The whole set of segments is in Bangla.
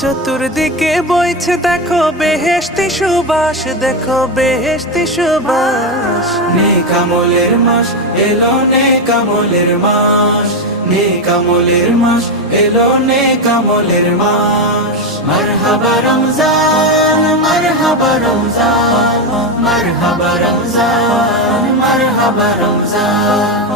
চতুর্দিকে বইছে দেখো বেহেশতি সুবাস, দেখো বেহেশতি সুবাস। নেক আমলের মাস এলো, নেক আমলের মাস, নেক আমলের মাস এলো, নেক আমলের মাস। মারহাবা রমজান, মারহাবা রমজান, মারহাবা রমজান, মারহাবা রমজান,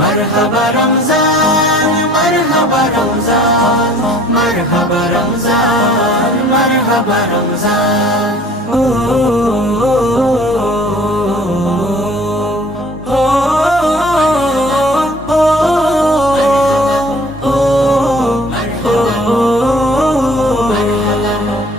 মারহাবা রমজান, মারহাবা রমজান, মারহাবা রমজান, মারহাবা রমজান। ও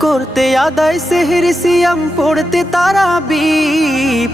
করতে আদায় সেহরি সিয়াম, পড়তে তারাবি,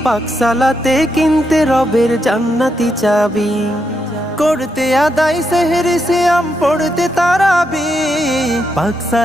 পাকশালাতে কিনতে রবের জান্নাতি চাবি। করতে আদায় সেহরি সিয়াম, পড়তে তারাবি, পাকশালা